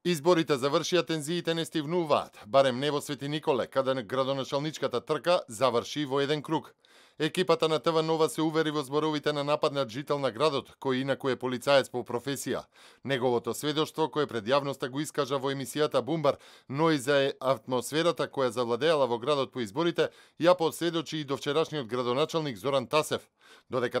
Изборите завршија, тензиите не стивнуваат, барем не во Свети Николе, каде градоначалничката трка заврши во еден круг. Екипата на ТВ Нова се увери во зборовите на нападнат жител на градот, кој инаку е полицаец по професија. Неговото сведоштво, кое пред јавноста го искажа во емисијата Бумбар, но и за атмосферата која завладеала во градот по изборите, ја посведочи и довчерашниот градоначалник Зоран Тасев. Додека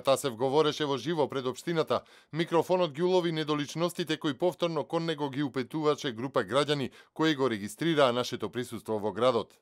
Тасев говореше во живо пред општината, микрофонот ги улови недоличностите кои повторно кон него ги упетуваше група граѓани кои го регистрираа нашето присуство во градот.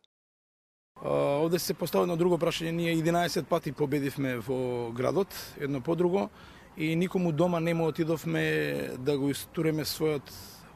Овде се постави едно друго прашање. Ние 11 пати победивме во градот, едно по друго, и никому дома нема отидовме да го истуреме својот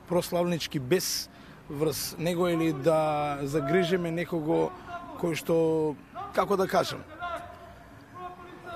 прославнички бес врз него или да загрижеме некого кој што, како да кажам.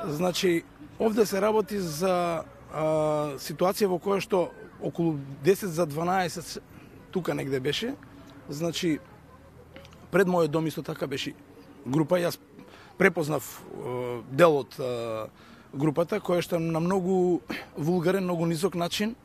Значи, овде се работи за ситуација во која што околу 10 за 12 тука негде беше. Значи, пред мојот дом исто така беше група. Јас препознав дел од групата, која што на многу вулгарен, многу низок начин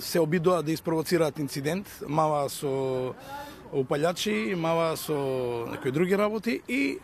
се обидоа да испровоцираат инцидент, мава со упалјачи, мава со некои други работи и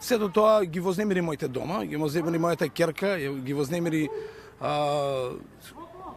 сето тоа ги вознемири моите дома, ги вознемири мојата ќерка, ги вознемири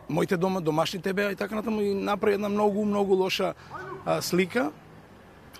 моите дома, домашните беа и така натаму, и направи една многу лоша слика,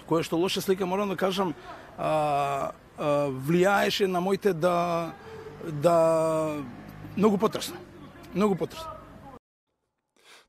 која што лоша слика, морам да кажам, влијаеше на моите да многу потресно.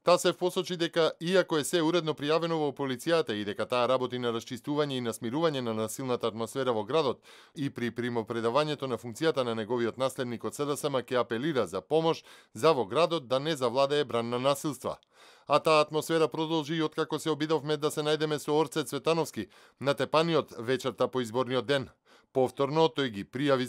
Тасев посочи дека, иако е се уредно пријавено во полицијата и дека таа работи на расчистување и на смирување на насилната атмосфера во градот и при примопредавањето на функцијата на неговиот наследник од СДСМ ќе апелира за помош за во градот да не завладее бран на насилства. А таа атмосфера продолжи и откако се обидовме да се најдеме со Орце Цветановски на тепаниот вечерта по изборниот ден. Повторно тој ги пријави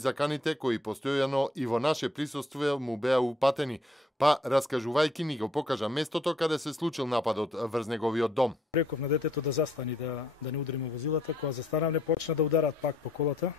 заканите кои постојано и во наше присуство му беа упатени, па раскажувајќи ни го покажа местото каде се случил нападот врз неговиот дом. Реков на детето да застани, да не удариме возилата. Кога застанавме, почна да ударат пак по колата.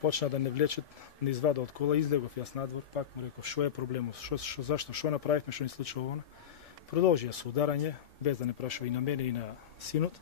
Почна да не влечат, не извада од кола, излегов јас надвор, пак му реков што е проблемот, зашто, што направивме, што ни случува ова. Продолжија со ударање, без да не прашува и на мене и на синот.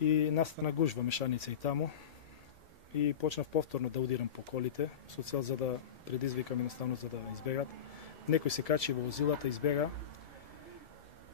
И настана гужва мешаница и таму. И почнав повторно да удирам по колите, со цел за да предизвикам едноставно за да избегат. Некој се качи во возилата, избега.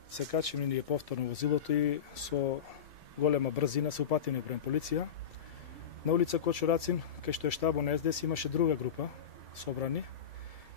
Се качиме ние повторно во возилото и со голема брзина се упатиме прем полиција. На улица Кочурацин, кај што е штабо на СДС, имаше друга група собрани.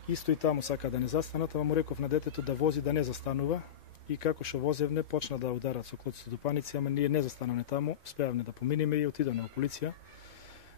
Исто и таму сака да не застанат, ама му реков на детето да вози, да не застанува. И како што возевне, почна да ударат со клоци до паници, ама ние не застанавме таму, успеавме да поминиме и отидовме во полиција.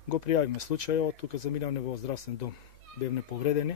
Го пријавиме случајот, тука заминавме во здравствен дом. Бевме повредени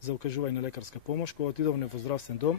за укажување на лекарска помош. Кога отидовме во здравствен дом,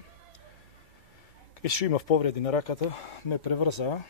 кај што имав повреди на раката, ме преврзаа.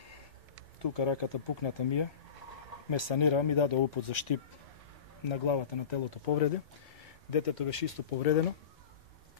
Тука раката пукната ми е, ме санира, ми даде упут за штип на главата, на телото повреди. Детето беше исто повредено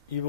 и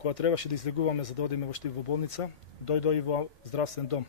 кога требаше да излегуваме за да одиме во штип во болница, дојдоа и во здравствен дом.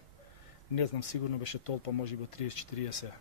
Не знам, сигурно беше толпа, можеби 30-40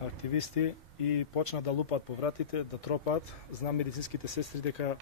активисти и почна да лупаат по вратите, да тропаат. Знам медицинските сестри дека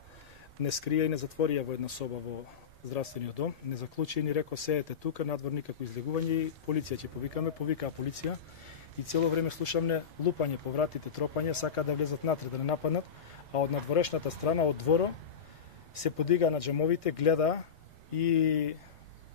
не скрија и не затворија во една соба во здравствениот дом, не заклучи и ни рекол сеете тука, надвор никако излегување и полиција ќе повикаме, повикаа полиција и цело време слушамне лупање по вратите, тропање, сака да влезат натре да не нападнат, а од надворешната страна, од дворо, се подига на джамовите, гледа и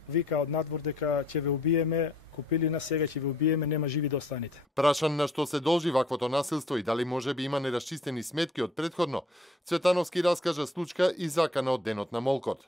вика од надвор дека ќе ве убиеме, купили на сега ќе ве убиеме, нема живи да останете. Прашан на што се должи ваквото насилство и дали може би има нерасчистени сметки од претходно, Цветановски раскажа случка и закана од денот на молкот.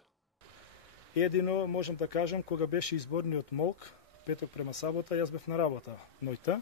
Едино можам да кажам, кога беше изборниот молк, петок према сабота, јас бев на работа нојта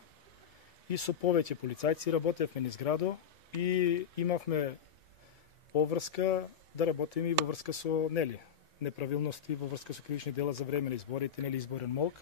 и со повеќе полицајци работевме низ градо и имавме поврска да работиме и во врска со неправилности, во врска со кривични дела за време на изборите, изборен молк.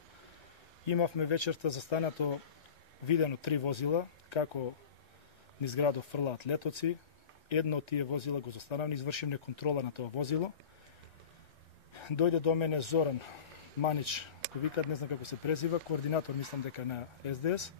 Имавме вечерта застанато видено 3 возила, како низ градот фрлаат летоци. Едно од тие возила го застанавме, извршимне контрола на тоа возило. Дојде до мене Зоран Манич, кој викат, не знам како се презива, координатор, мислам дека на СДС,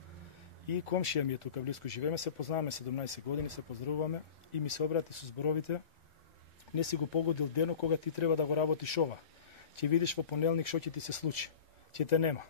и комшија ми е тука близко живееме, се познаваме 17 години, се поздравуваме и ми се обрати со зборовите: не си го погодил денот кога ти треба да го работиш ова. Ќе видиш во понеделник што ќе ти се случи. Ќе те нема.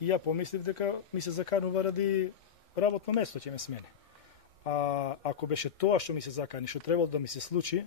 И ја помислив дека ми се заканува ради работно место ќе ме смени. А ако беше тоа што ми се закани, што требало да ми се случи,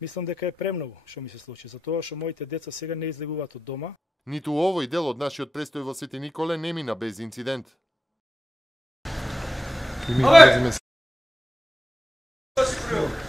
мислам дека е премногу што ми се случи, затоа што моите деца сега не излегуваат од дома. Ниту овој дел од нашиот престој во Свети Николе не мина без инцидент.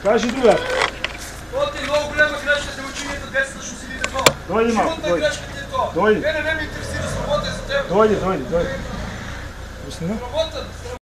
Кажи другар. Тоа ти многу голема грешка за учењето децата што си видите тоа. Дојди ма, Животна грешка ти е тоа. Дојди. Мене не ме интересира слобода за тебе. Дојди. Пусни. Работен.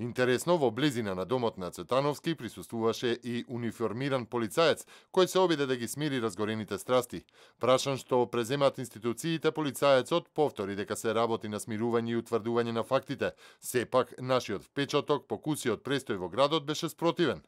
Интересно, во близина на домот на Цветановски присуствуваше и униформиран полицаец, кој се обиде да ги смири разгорените страсти. Прашан што преземат институциите, полицаецот повтори дека се работи на смирување и утврдување на фактите. Сепак, нашиот впечаток по кусиот престој во градот беше спротивен.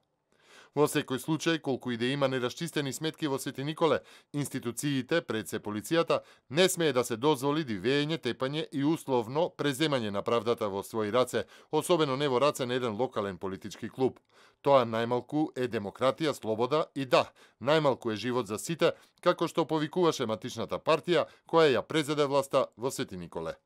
Во секој случај, колку и да има нерасчистени сметки во Свети Николе, институциите, пред се полицијата, не смее да се дозволи дивење, тепање и условно преземање на правдата во своји раце, особено не во раце на еден локален политички клуб. Тоа најмалку е демократија, слобода и да, најмалку е живот за сите, како што повикуваше матичната партија која ја презеде власта во Свети Николе.